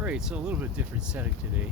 Alright, so a little bit different setting today.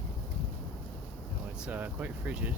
It's quite frigid,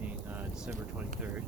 being December 23rd.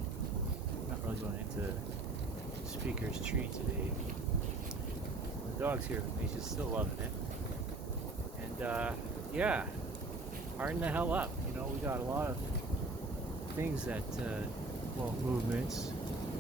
Not really going into Speaker's Tree today. The dog's here with me, she's still loving it. And yeah, harden the hell up. We got a lot of things that, movements,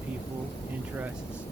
people, interests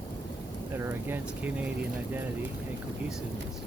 that are against Canadian identity and cohesiveness.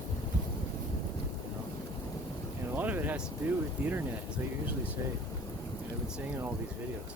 And a lot of it has to do with the internet, as I usually say. And I've been saying in all these videos.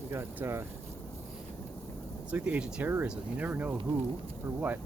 We got, it's like the age of terrorism. You never know who or what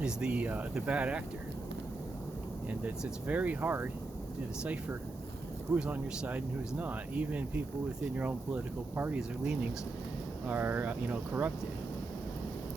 is the bad actor. And it's very hard to decipher who's on your side and who's not. Even people within your own political parties or leanings are, corrupted.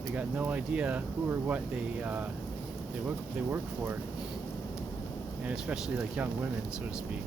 They got no idea who or what they work for, and especially like young women, so to speak,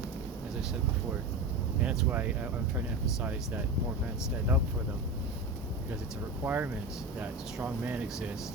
as I said before. And that's why I'm trying to emphasize that more men stand up for them, because it's a requirement that a strong man exists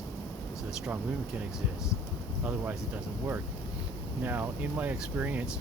so that strong women can exist. Otherwise, it doesn't work. Now, in my experience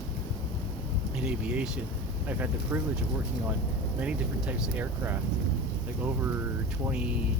in aviation, I've had the privilege of working on many different types of aircraft, like over 20,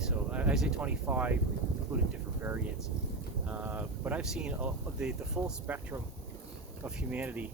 so I say 25, including different variants. But I've seen the full spectrum of humanity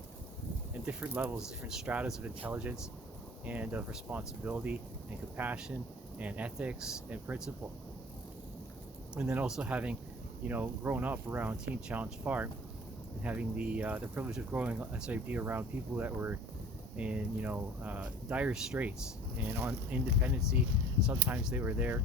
and different levels, different stratas of intelligence and of responsibility and compassion and ethics and principle. And then also having, grown up around Teen Challenge Farm and having the privilege of growing SID around people that were in, dire straits and on independency. Sometimes they were there,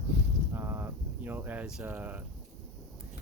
as a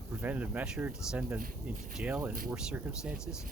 preventative measure to send them into jail in worse circumstances.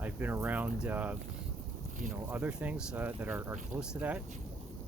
I've been around, other things that are close to that.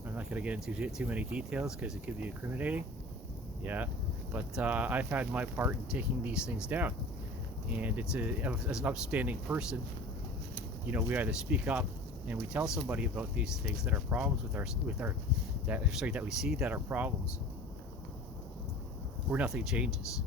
I'm not going to get into too many details because it could be incriminating. Yeah, but I've had my part in taking these things down. And it's as an upstanding person, we either speak up and we tell somebody about these things that are problems that we see that are problems, or nothing changes.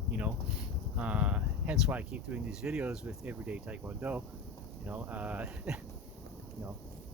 Hence why I keep doing these videos with Everyday Taekwondo.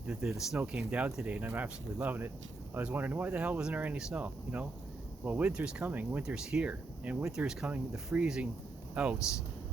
The snow came down today and I'm absolutely loving it. I was wondering why the hell wasn't there any snow. Well, winter's coming, winter's here, and winter is coming, the freezing out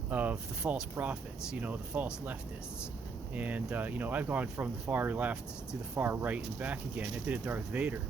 of the false prophets, the false leftists. And I've gone from the far left to the far right and back again. I did a Darth Vader,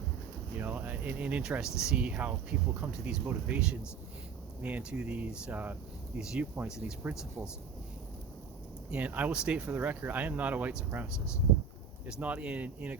in interest to see how people come to these motivations and to these viewpoints and these principles. And I will state for the record, I am not a white supremacist. It's not in a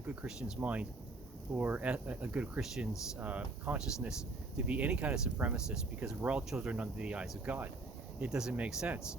good Christian's mind or a good Christian's consciousness to be any kind of supremacist, because we're all children under the eyes of God. It doesn't make sense.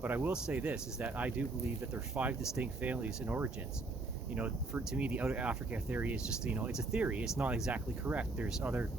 But I will say this, is that I do believe that there are 5 distinct families and origins. To me, the out of Africa theory is just, it's a theory. It's not exactly correct. There's other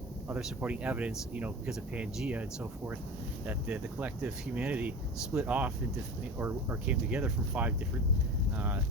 supporting evidence, because of Pangea and so forth, that the collective humanity split off into, or came together from 5 different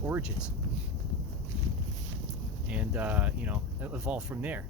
origins. And, evolved from there.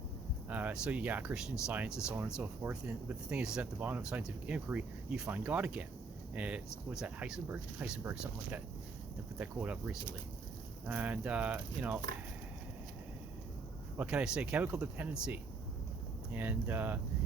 So you got Christian Science and so on and so forth. But the thing is at the bottom of scientific inquiry, you find God again. What's that, Heisenberg, something like that. I put that quote up recently. And what can I say? Chemical dependency and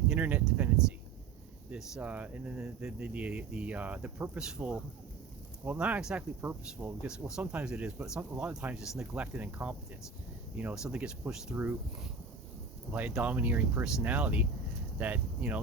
internet dependency. This and then the purposeful. Well, not exactly purposeful, because sometimes it is, but a lot of times it's neglect and incompetence. Something gets pushed through by a domineering personality that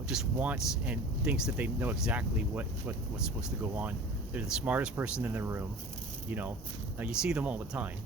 just wants and thinks that they know exactly what's supposed to go on. They're the smartest person in the room. Now you see them all the time.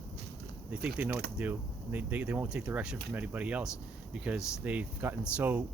They think they know what to do, and they won't take direction from anybody else because they've gotten so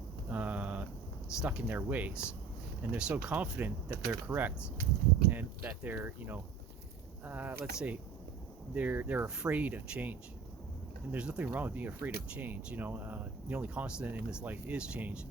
stuck in their ways, and they're so confident that they're correct, and that they're let's say they're afraid of change. And there's nothing wrong with being afraid of change. The only constant in this life is change,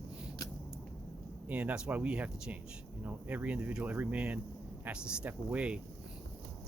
and that's why we have to change. Every individual, every man has to step away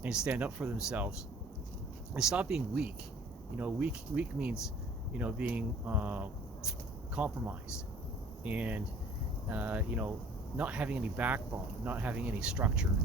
and stand up for themselves and stop being weak. Weak means being compromised and not having any backbone, not having any structure.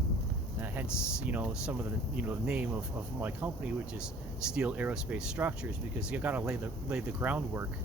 Hence, some of the, the name of my company, which is Steel Aerospace Structures, because you got to lay the groundwork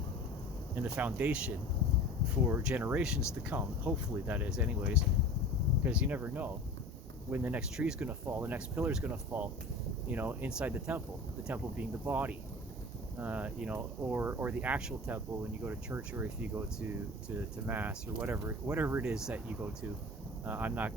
and the foundation for generations to come. Hopefully, that is, anyways, because you never know when the next tree is going to fall, the next pillar is going to fall, inside the temple being the body, or the actual temple when you go to church, or if you go to mass, or whatever it is that you go to. I'm not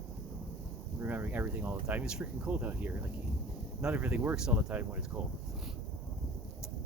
remembering everything all the time. It's freaking cold out here. Like, not everything works all the time when it's cold.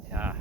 Yeah.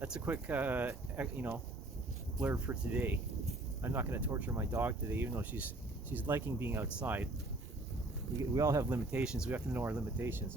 That's a quick, blurb for today. I'm not going to torture my dog today, even though she's liking being outside. We all have limitations. We have to know our limitations,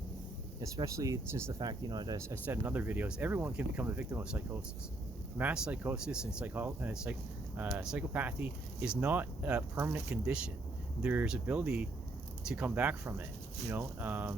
especially since the fact, as I said in other videos, everyone can become a victim of psychosis. Mass psychosis and psychopathy is not a permanent condition. There's ability to come back from it. I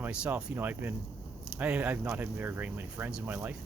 myself, I've not had very many friends in my life,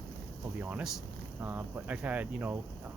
I'll be honest. But I've had,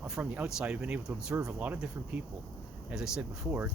from the outside, I've been able to observe a lot of different people, as I said before,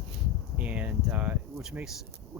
and which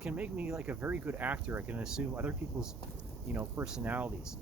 can make me like a very good actor. I can assume other people's, personalities,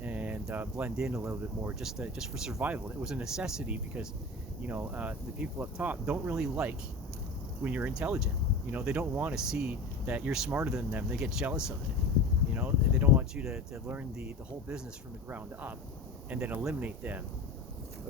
and blend in a little bit more, just for survival. It was a necessity because, the people up top don't really like when you're intelligent. They don't want to see that you're smarter than them. They get jealous of it. They don't want you to learn the whole business from the ground up and then eliminate them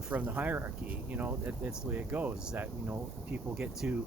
from the hierarchy. That's the way it goes, that people get too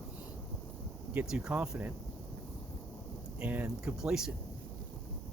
confident and complacent,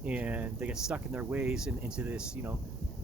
and they get stuck in their ways and into this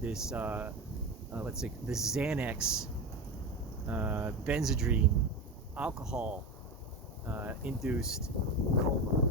this let's say this Xanax, Benzedrine, alcohol induced coma.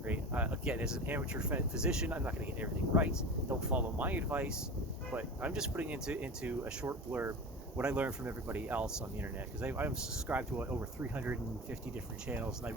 Right? Again, as an amateur physician, I'm not going to get everything right. Don't follow my advice, but I'm just putting into a short blurb what I learned from everybody else on the internet, because I'm subscribed to over 350 different channels, and I've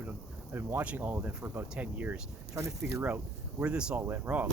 been watching all of them for about 10 years, trying to figure out where this all went wrong.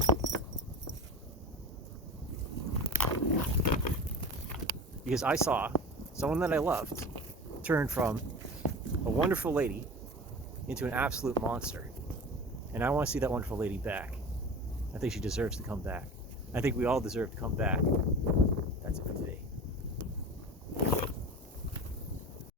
Because I saw someone that I loved turn from a wonderful lady into an absolute monster. And I want to see that wonderful lady back. I think she deserves to come back. I think we all deserve to come back. That's it for today.